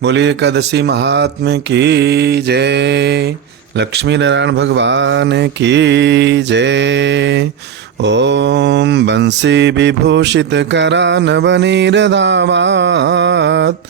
बोलिए एकादशी महात्म्य की जय। लक्ष्मी नारायण भगवान की जय। ओम बंसी विभूषित करानवनीरधावात्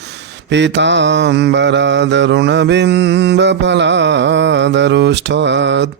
पीताम्बरादरुणबिम्बफलादरुष्ठात्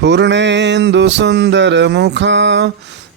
पूर्णेन्दु सुन्दरमुखा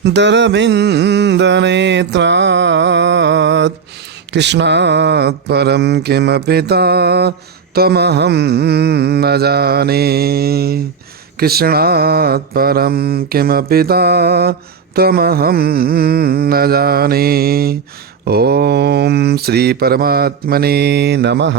दरबिन्दनेत्रात् कृष्णात् परं किमपि तमहं न जाने। कृष्णात् परं किमपि तमहं न जाने। ओम श्री परमात्मने नमः।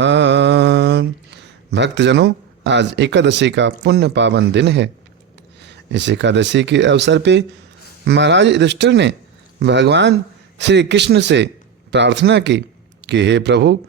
भक्तजनों, आज एकादशी का पुण्य पावन दिन है। इस एकादशी के अवसर पे महाराज युधिष्ठिर ने भगवान श्री कृष्ण से प्रार्थना की कि हे प्रभु,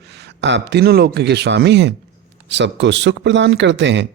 आप तीनों लोकों के स्वामी हैं, सबको सुख प्रदान करते हैं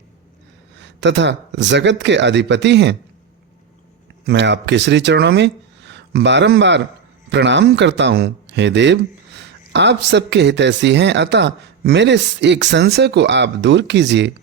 तथा जगत के अधिपति हैं। मैं आपके श्री चरणों में बारंबार प्रणाम करता हूँ। हे देव, आप सबके हितैषी हैं, अतः मेरे एक संशय को आप दूर कीजिए।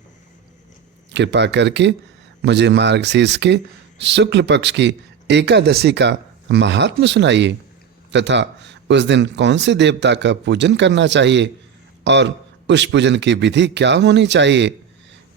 कृपा करके मुझे मार्गशीर्ष के शुक्ल पक्ष की एकादशी का महात्म्य सुनाइए तथा उस दिन कौन से देवता का पूजन करना चाहिए और उस पूजन की विधि क्या होनी चाहिए,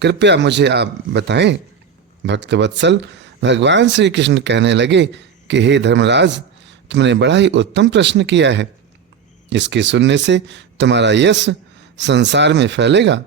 कृपया मुझे आप बताएं। भक्तवत्सल भगवान श्री कृष्ण कहने लगे कि हे धर्मराज, तुमने बड़ा ही उत्तम प्रश्न किया है। इसके सुनने से तुम्हारा यश संसार में फैलेगा।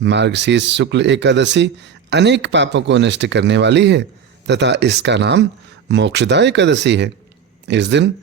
मार्गशीर्ष शुक्ल एकादशी अनेक पापों को नष्ट करने वाली है तथा इसका नाम मोक्षदा एकादशी है। इस दिन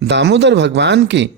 दामोदर भगवान की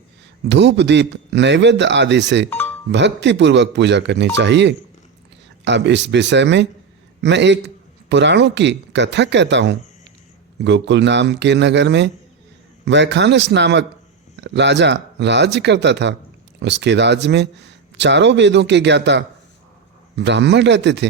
धूप दीप नैवेद्य आदि से भक्ति पूर्वक पूजा करनी चाहिए। अब इस विषय में मैं एक पुराणों की कथा कहता हूँ। गोकुल नाम के नगर में वैखानस नामक राजा राज्य करता था। उसके राज्य में चारों वेदों के ज्ञाता ब्राह्मण रहते थे।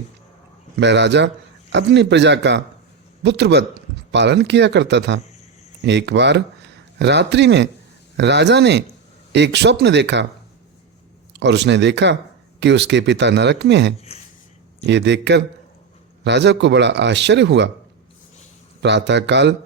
वह राजा अपनी प्रजा का पुत्रवत पालन किया करता था। एक बार रात्रि में राजा ने एक स्वप्न देखा और उसने देखा कि उसके पिता नरक में हैं। ये देखकर राजा को बड़ा आश्चर्य हुआ। प्रातःकाल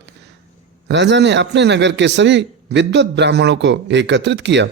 राजा ने अपने नगर के सभी विद्वत ब्राह्मणों को एकत्रित किया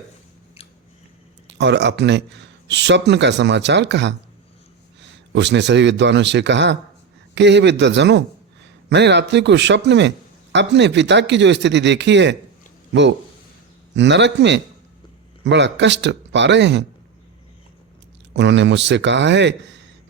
और अपने स्वप्न का समाचार कहा। उसने सभी विद्वानों से कहा कि हे विद्वतजनों, मैंने रात्रि को स्वप्न में अपने पिता की जो स्थिति देखी है, वो नरक में बड़ा कष्ट पा रहे हैं। उन्होंने मुझसे कहा है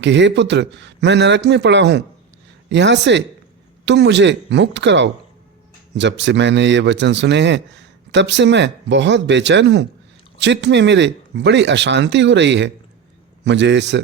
कि हे पुत्र, मैं नरक में पड़ा हूँ, यहाँ से तुम मुझे मुक्त कराओ। जब से मैंने ये वचन सुने हैं तब से मैं बहुत बेचैन हूँ। चित्त में मेरे बड़ी अशांति हो रही है। मुझे इस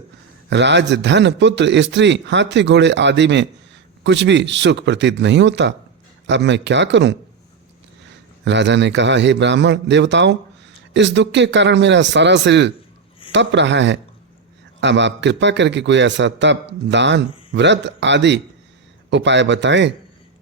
राज, धन, पुत्र, स्त्री, हाथी, घोड़े आदि में कुछ भी सुख प्रतीत नहीं होता। अब मैं क्या करूं? राजा ने कहा, हे ब्राह्मण देवताओं, इस दुख के कारण मेरा सारा शरीर तप रहा है। अब आप कृपा करके कोई ऐसा तप, दान, व्रत आदि उपाय बताएं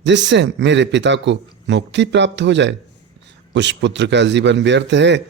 जिससे मेरे पिता को मुक्ति प्राप्त हो जाए। उस पुत्र का जीवन व्यर्थ है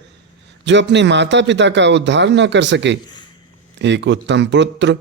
जो अपने माता पिता का उद्धार न कर सके। एक उत्तम पुत्र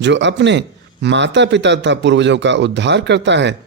जो अपने माता पिता तथा पूर्वजों का उद्धार करता है,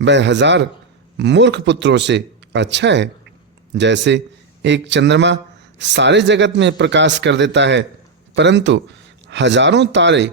वह 1000 मूर्ख पुत्रों से अच्छा है। जैसे एक चंद्रमा सारे जगत में प्रकाश कर देता है परंतु हजारों तारे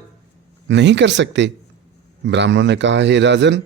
नहीं कर सकते। ब्राह्मणों ने कहा, हे राजन,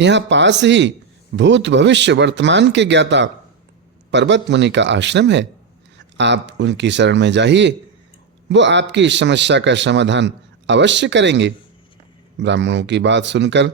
यहाँ पास ही भूत भविष्य वर्तमान के ज्ञाता पर्वत मुनि का आश्रम है। आप उनकी शरण में जाइए, वो आपकी समस्या का समाधान अवश्य करेंगे। ब्राह्मणों की बात सुनकर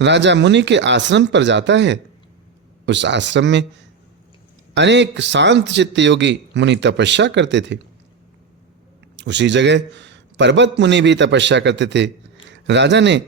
राजा मुनि के आश्रम पर जाता है। उस आश्रम में अनेक शांत चित्त योगी मुनि तपस्या करते थे। उसी जगह पर्वत मुनि भी तपस्या करते थे। राजा ने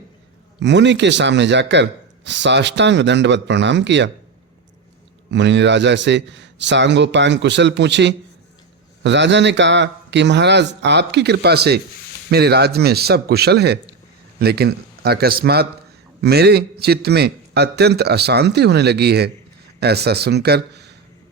मुनि के सामने जाकर साष्टांग दंडवत प्रणाम किया। मुनि ने राजा से सांगोपांग कुशल पूछी। राजा ने कहा कि महाराज, आपकी कृपा से मेरे राज्य में सब कुशल है, लेकिन अकस्मात मेरे चित्त में अत्यंत अशांति होने लगी है। ऐसा सुनकर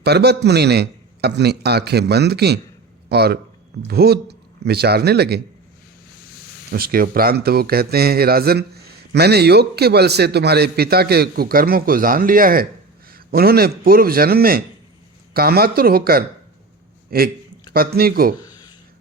पर्वत मुनि ने अपनी आंखें बंद की और भूत विचारने लगे। उसके उपरांत वो कहते हैं, हे राजन, मैंने योग के बल से तुम्हारे पिता के कुकर्मों को जान लिया है। उन्होंने पूर्व जन्म में कामातुर होकर एक पत्नी को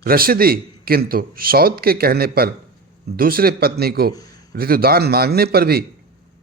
रश दी, किंतु सौत के कहने पर दूसरे पत्नी को ऋतुदान मांगने पर भी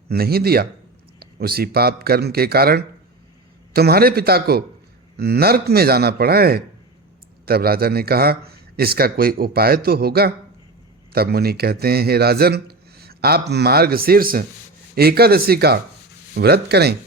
नहीं दिया। उसी पाप कर्म के कारण तुम्हारे पिता को नरक में जाना पड़ा है। तब राजा ने कहा, इसका कोई उपाय तो होगा। तब मुनि कहते हैं, हे राजन, आप मार्गशीर्ष एकादशी का व्रत करें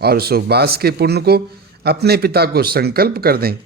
और उस उपवास के पुण्य को अपने पिता को संकल्प कर दें।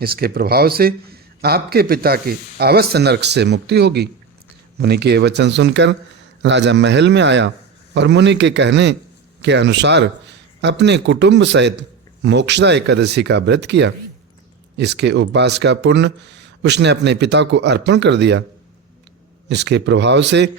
इसके प्रभाव से आपके पिता की अवश्य नरक से मुक्ति होगी। मुनि के वचन सुनकर राजा महल में आया और मुनि के कहने के अनुसार अपने कुटुंब सहित मोक्षदा एकादशी का व्रत किया। इसके उपवास का पुण्य उसने अपने पिता को अर्पण कर दिया। इसके प्रभाव से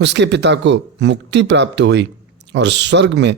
उसके पिता को मुक्ति प्राप्त हुई और स्वर्ग में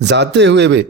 जाते हुए वे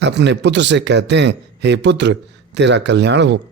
अपने पुत्र से कहते हैं, हे पुत्र, तेरा कल्याण हो।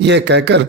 यह कहकर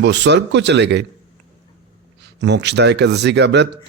वो स्वर्ग को चले गए। मोक्षदा एकादशी का व्रत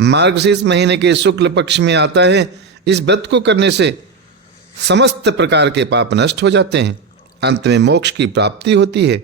मार्गशीर्ष महीने के शुक्ल पक्ष में आता है। इस व्रत को करने से समस्त प्रकार के पाप नष्ट हो जाते हैं, अंत में मोक्ष की प्राप्ति होती है।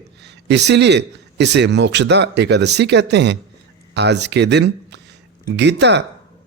इसीलिए इसे मोक्षदा एकादशी कहते हैं। आज के दिन गीता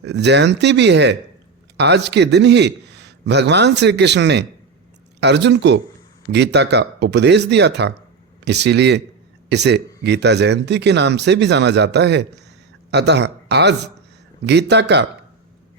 जयंती भी है। आज के दिन ही भगवान श्री कृष्ण ने अर्जुन को गीता का उपदेश दिया था। इसीलिए इसे गीता जयंती के नाम से भी जाना जाता है। अतः आज गीता का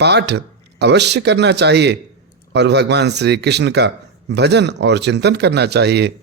पाठ अवश्य करना चाहिए और भगवान श्री कृष्ण का भजन और चिंतन करना चाहिए।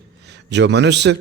जो मनुष्य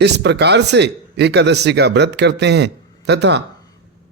इस प्रकार से एकादशी का व्रत करते हैं तथा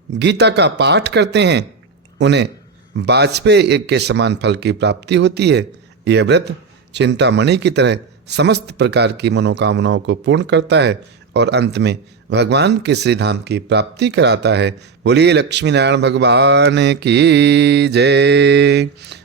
गीता का पाठ करते हैं, उन्हें वाजपेयी यज्ञ के समान फल की प्राप्ति होती है। यह व्रत चिंतामणि की तरह समस्त प्रकार की मनोकामनाओं को पूर्ण करता है और अंत में भगवान के श्रीधाम की प्राप्ति कराता है। बोलिए लक्ष्मी नारायण भगवान की जय।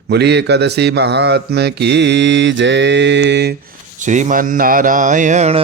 बोलिए एकादशी महात्म की जय। श्रीमन्नारायण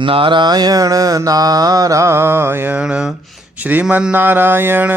नारायण नारायण, श्रीमन्नारायण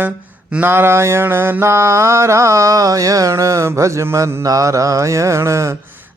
नारायण नारायण, भजमन नारायण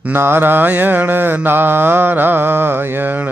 नारायण नारायण,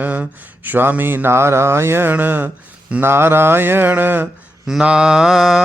स्वामी नारायण नारायण नारायण।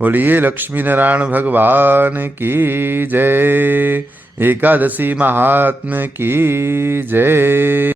बोलिए लक्ष्मी नारायण भगवान की जय। एकादशी महात्म की जय।